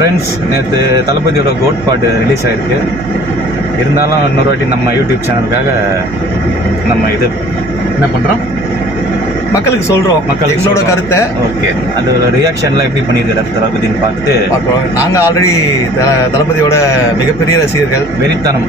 Friends, நேற்று தளபதியோட code பாட்டு ரிலீஸ் ஆகிருக்கு. இருந்தாலும் இன்னொரு வாட்டி நம்ம யூடியூப் சேனலுக்காக நம்ம இது என்ன பண்ணுறோம், மக்களுக்கு சொல்கிறோம். எங்களோட கருத்தை ஓகே, அதோட ரியாக்ஷன்லாம் எப்படி பண்ணியிருக்காரு தளபதின்னு பார்த்துட்டு பார்க்குறோம். நாங்கள் ஆல்ரெடி தளபதியோட மிகப்பெரிய ரசிகர்கள், வெறித்தனம்.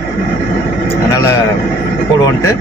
அதனால் போடுவோன்ட்டு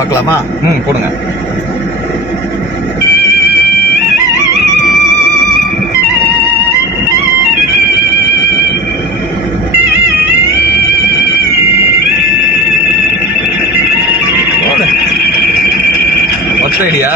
பார்க்கலாமா? போடுங்க. ஒத்த ஐடியா.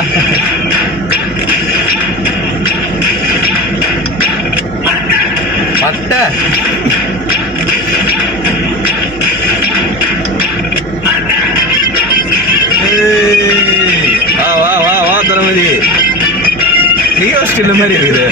பட்டை வா வா வா வா தளபதி, லியோ ஸ்டில் மாதிரி இருக்குது.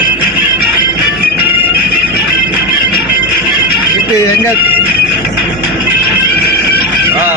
இப்போ எங்க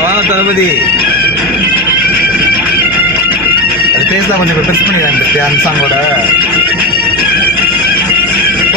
வா தளபதி. அது பேசலாம், கொஞ்சம் ப்ரெஸ் பண்ணிடுறேன் அந்த சாங்கோட.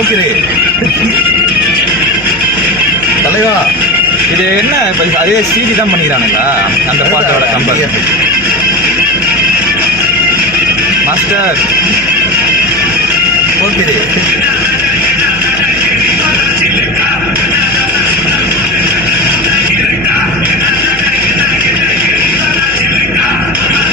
ஓகே தலைவா, இது என்ன இப்போ அதே சிஜி தான் பண்ணிக்கிறானுங்களா அந்த பாட்டோட கம்பேர்? மாஸ்டர் ஓகே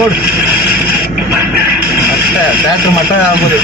ஓடு மட்டை தேட்டர் மட்டை ஆகுது.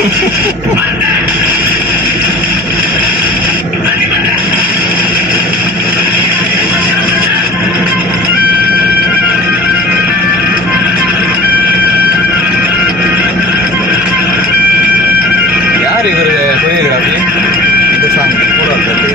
யார் இவர் கொரியோகிராஃபி? இந்த சாங் கூட இருக்கு.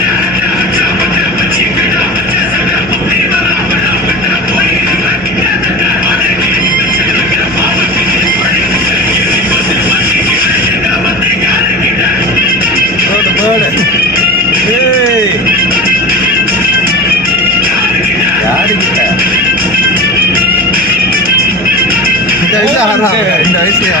இந்த வயசுலயா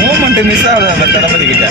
மூமெண்ட் மிஸ் ஆகுது அந்த தளபதி கிட்ட.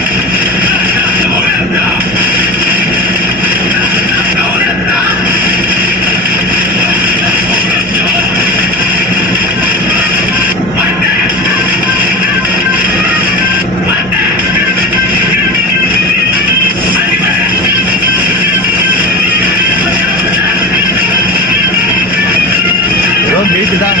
வீட்டு தான்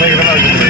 பயங்கரமாக இருக்கும்.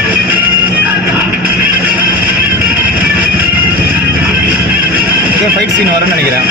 இதே ஃபைட் சீன் வரும்னு நினைக்கிறேன்.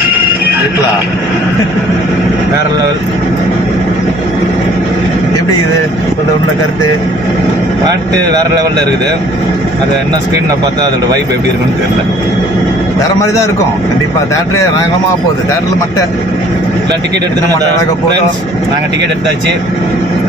இருக்கலாம். வேற லெவல். எப்படி இது உன்னோட கருத்து? பாட்டு வேற லெவலில் இருக்குது. அதை என்ன ஸ்க்ரீனில் பார்த்தா அதோட வைப் எப்படி இருக்குன்னு தெரியல. வேற மாதிரி தான் இருக்கும் கண்டிப்பாக. தேட்டரே நாங்கமாக போகுது. தேட்டரில் மட்டும் இல்லை, டிக்கெட் எடுத்துட்டு நாங்கள் டிக்கெட் எடுத்தாச்சு.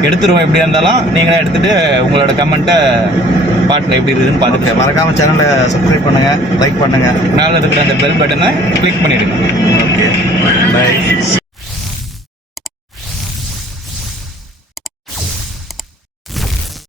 எடுத்துருவோம். எப்படி இருந்தாலும் நீங்களே எடுத்துகிட்டு உங்களோட கமெண்ட்டை பாட்டில் எப்படி இருக்குதுன்னு பார்த்துட்டு மறக்காமல் சேனலை சப்ஸ்கிரைப் பண்ணுங்கள், லைக் பண்ணுங்கள், மேலே இருக்கிற அந்த பெல் பட்டனை கிளிக் பண்ணிவிடுங்க. Okay, by.